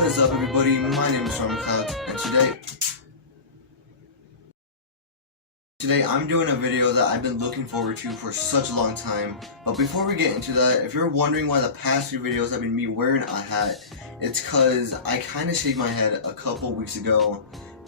What is up, everybody? My name is Cloud, and today I'm doing a video that I've been looking forward to for such a long time. But before we get into that, if you're wondering why the past few videos have been me wearing a hat, it's cause I kind of shaved my head a couple weeks ago.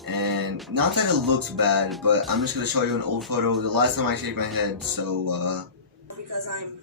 And not that it looks bad, but I'm just gonna show you an old photo the last time I shaved my head. So because I'm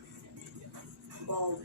bald.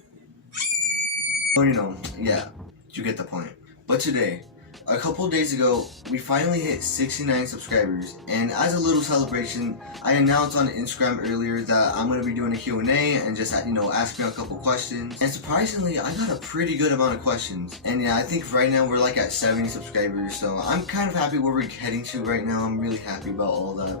Well, yeah, you get the point. But today, a couple days ago, we finally hit 69 subscribers, and as a little celebration, I announced on Instagram earlier that I'm going to be doing a Q&A and just, ask me a couple questions. And surprisingly, I got a pretty good amount of questions. And yeah, I think right now we're like at 70 subscribers, so I'm kind of happy where we're heading to right now. I'm really happy about all that.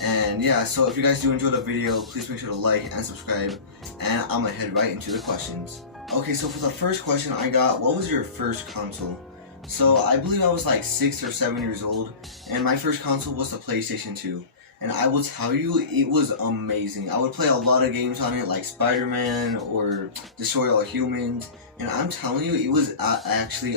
And yeah, so if you guys do enjoy the video, please make sure to like and subscribe, and I'm going to head right into the questions. Okay, so for the first question I got, what was your first console? So I believe I was like 6 or 7 years old, and my first console was the PlayStation 2. And I will tell you, it was amazing. I would play a lot of games on it, like Spider-Man or Destroy All Humans, and I'm telling you, it was actually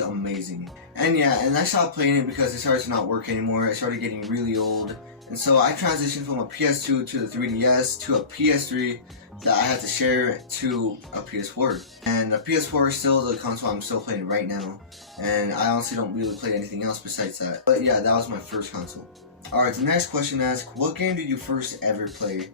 amazing. And yeah, and I stopped playing it because it started to not work anymore. It started getting really old, and so I transitioned from a PS2 to the 3DS to a PS3 that I had to share to a PS4. And the PS4 is still the console I'm still playing right now, and I honestly don't really play anything else besides that. But yeah, that was my first console. Alright, the next question asks, what game did you first ever play?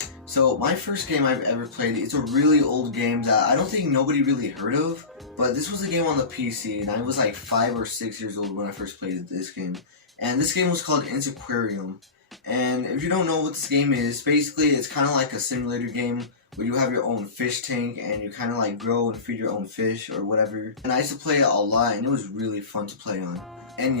So my first game I've ever played, it's a really old game that I don't think nobody really heard of, but this was a game on the PC, and I was like 5 or 6 years old when I first played this game. And this game was called Aquarium. And if you don't know what this game is, basically it's kind of like a simulator game where you have your own fish tank and you kind of like grow and feed your own fish or whatever. And I used to play it a lot, and it was really fun to play on. And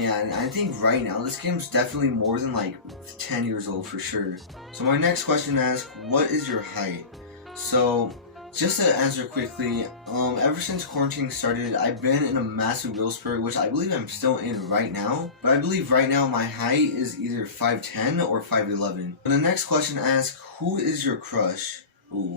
yeah, I think right now this game's definitely more than like 10 years old for sure. So my next question asks, what is your height? So just to answer quickly, ever since quarantine started, I've been in a massive growth spurt, which I believe I'm still in right now. But I believe right now my height is either 5'10 or 5'11. But the next question asks, who is your crush? Ooh.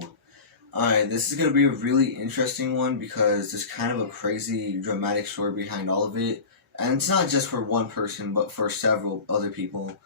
Alright, this is going to be a really interesting one because there's kind of a crazy dramatic story behind all of it. And it's not just for one person, but for several other people.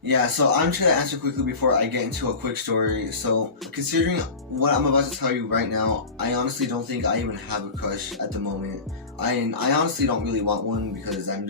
Yeah, so I'm just going to answer quickly before I get into a quick story. So, considering what I'm about to tell you right now, I honestly don't think I even have a crush at the moment. I honestly don't really want one because I'm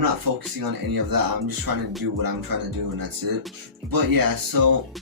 not focusing on any of that. I'm just trying to do what I'm trying to do, and that's it. But yeah, so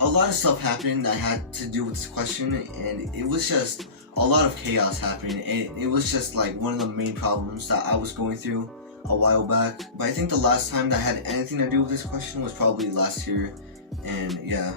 a lot of stuff happened that had to do with this question, and it was just a lot of chaos happening, and it was just like one of the main problems that I was going through a while back. But I think the last time that had anything to do with this question was probably last year, and yeah,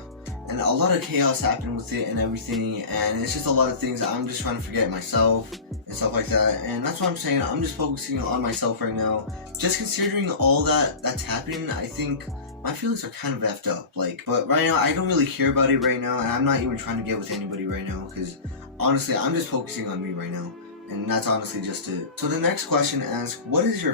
and a lot of chaos happened with it and everything, and it's just a lot of things that I'm just trying to forget myself and stuff like that. And that's what I'm saying, I'm just focusing on myself right now. Just considering all that's happened, I think my feelings are kind of effed up, but right now I don't really care about it right now, and I'm not even trying to get with anybody right now because honestly I'm just focusing on me right now, and that's honestly just it. So the next question asks, what is your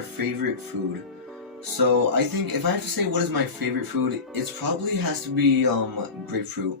favorite food? So I think if I have to say what is my favorite food, it probably has to be grapefruit.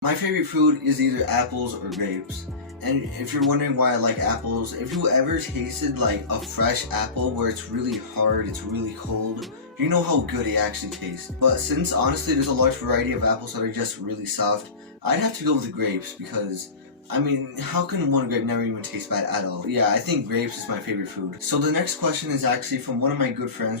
My favorite food is either apples or grapes. And if you're wondering why I like apples, if you ever tasted like a fresh apple where it's really hard, it's really cold, you know how good it actually tastes. But since honestly there's a large variety of apples that are just really soft, I'd have to go with the grapes because, I mean, how can one grape never even taste bad at all? But yeah, I think grapes is my favorite food. So the next question is actually from one of my good friends,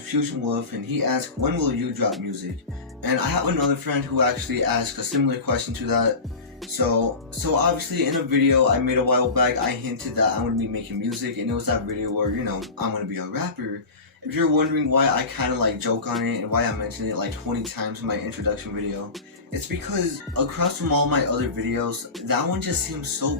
Fusion Wolf, and he asked, when will you drop music? And I have another friend who actually asked a similar question to that. So obviously in a video I made a while back, I hinted that I'm going to be making music, and it was that video where, I'm going to be a rapper. If you're wondering why I kind of like joke on it and why I mentioned it like 20 times in my introduction video, it's because across from all my other videos, that one just seems so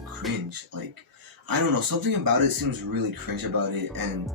cringe. I don't know, something about it seems really cringe about it, and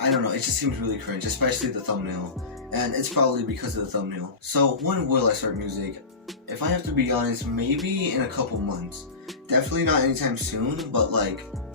I don't know, it just seems really cringe, especially the thumbnail. And it's probably because of the thumbnail. So when will I start music? If I have to be honest, maybe in a couple months. Definitely not anytime soon, but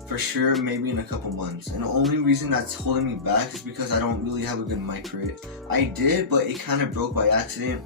for sure maybe in a couple months. And the only reason that's holding me back is because I don't really have a good mic for it. I did, but it kind of broke by accident.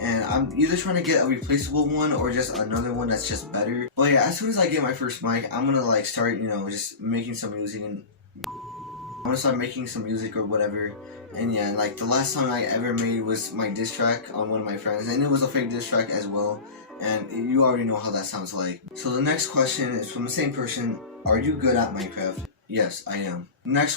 and I'm either trying to get a replaceable one or just another one that's just better. But yeah, as soon as I get my first mic, I'm gonna like start, you know, just making some music, and I'm gonna start making some music or whatever. And yeah, like the last song I ever made was my diss track on one of my friends, and it was a fake diss track as well, and you already know how that sounds like. So the next question is from the same person: are you good at Minecraft? Yes, I am. Next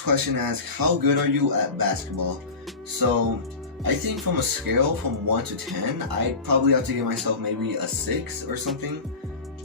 question asks, how good are you at basketball? So I think from a scale from 1 to 10, I'd probably have to give myself maybe a 6 or something,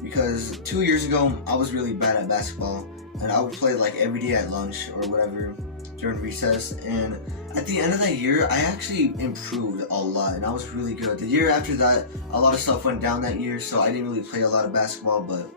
because 2 years ago I was really bad at basketball, and I would play like every day at lunch or whatever during recess, and at the end of that year I actually improved a lot and I was really good. The year after that, a lot of stuff went down that year, so I didn't really play a lot of basketball, but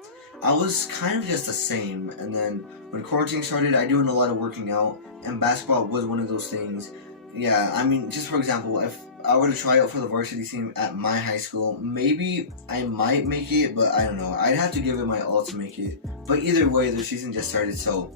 I was kind of just the same. And then when quarantine started, I doing a lot of working out, and basketball was one of those things. Yeah, I mean, just for example, if I were to try out for the varsity team at my high school, maybe I might make it, but I don't know. I'd have to give it my all to make it. But either way, the season just started, so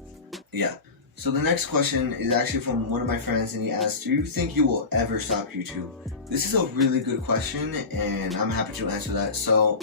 yeah. So the next question is actually from one of my friends, and he asked, do you think you will ever stop YouTube? This is a really good question, and I'm happy to answer that. So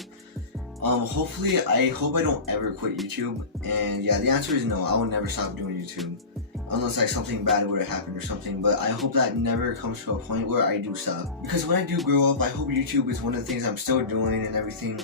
hopefully, I hope I don't ever quit YouTube, and yeah, the answer is no, I will never stop doing YouTube. Unless like something bad would have happened or something, but I hope that never comes to a point where I do stop. Because when I do grow up, I hope YouTube is one of the things I'm still doing and everything.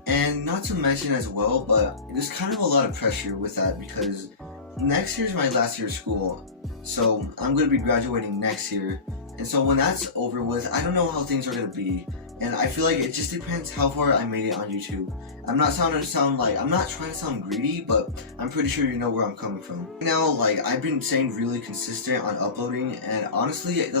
And not to mention as well, but there's kind of a lot of pressure with that, because next year is my last year of school, so I'm going to be graduating next year. And so when that's over with, I don't know how things are going to be. And I feel like it just depends how far I made it on YouTube. I'm not trying to sound greedy, but I'm pretty sure you know where I'm coming from. Now, like, I've been staying really consistent on uploading, and honestly, the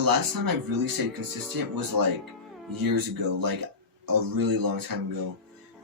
last time I really stayed consistent was like years ago, like a really long time ago.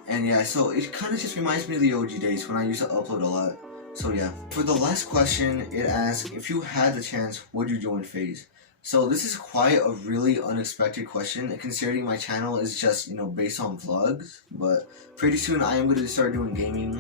And yeah, so it kind of just reminds me of the OG days when I used to upload a lot. So yeah. For the last question, it asks, if you had the chance, would you join Faze? So this is quite a really unexpected question, considering my channel is just, you know, based on vlogs. But pretty soon I am going to start doing gaming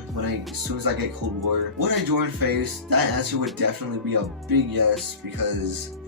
as soon as I get Cold War. Would I join Faze? That answer would definitely be a big yes, because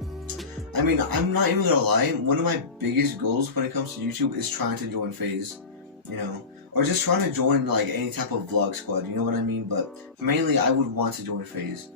I mean, I'm not even gonna lie, one of my biggest goals when it comes to YouTube is trying to join Faze, you know, or just trying to join like any type of vlog squad, you know what I mean? But mainly I would want to join Faze,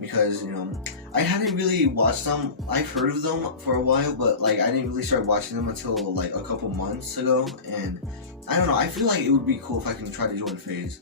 because, you know, I hadn't really watched them. I've heard of them for a while, but like I didn't really start watching them until like a couple months ago. And I don't know, I feel like it would be cool if I can try to join Faze,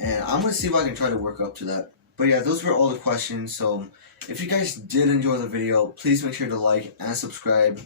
and I'm gonna see if I can try to work up to that. But yeah, those were all the questions. So if you guys did enjoy the video, please make sure to like and subscribe.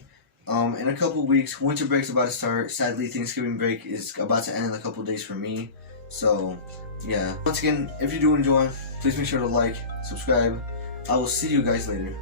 In a couple weeks, winter break's about to start. Sadly, Thanksgiving break is about to end in a couple days for me. So yeah, once again, if you do enjoy, please make sure to like, subscribe. I will see you guys later.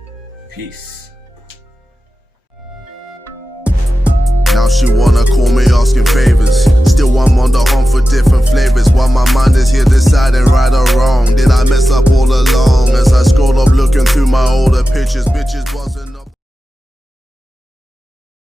Peace. Now she wanna call me asking favors.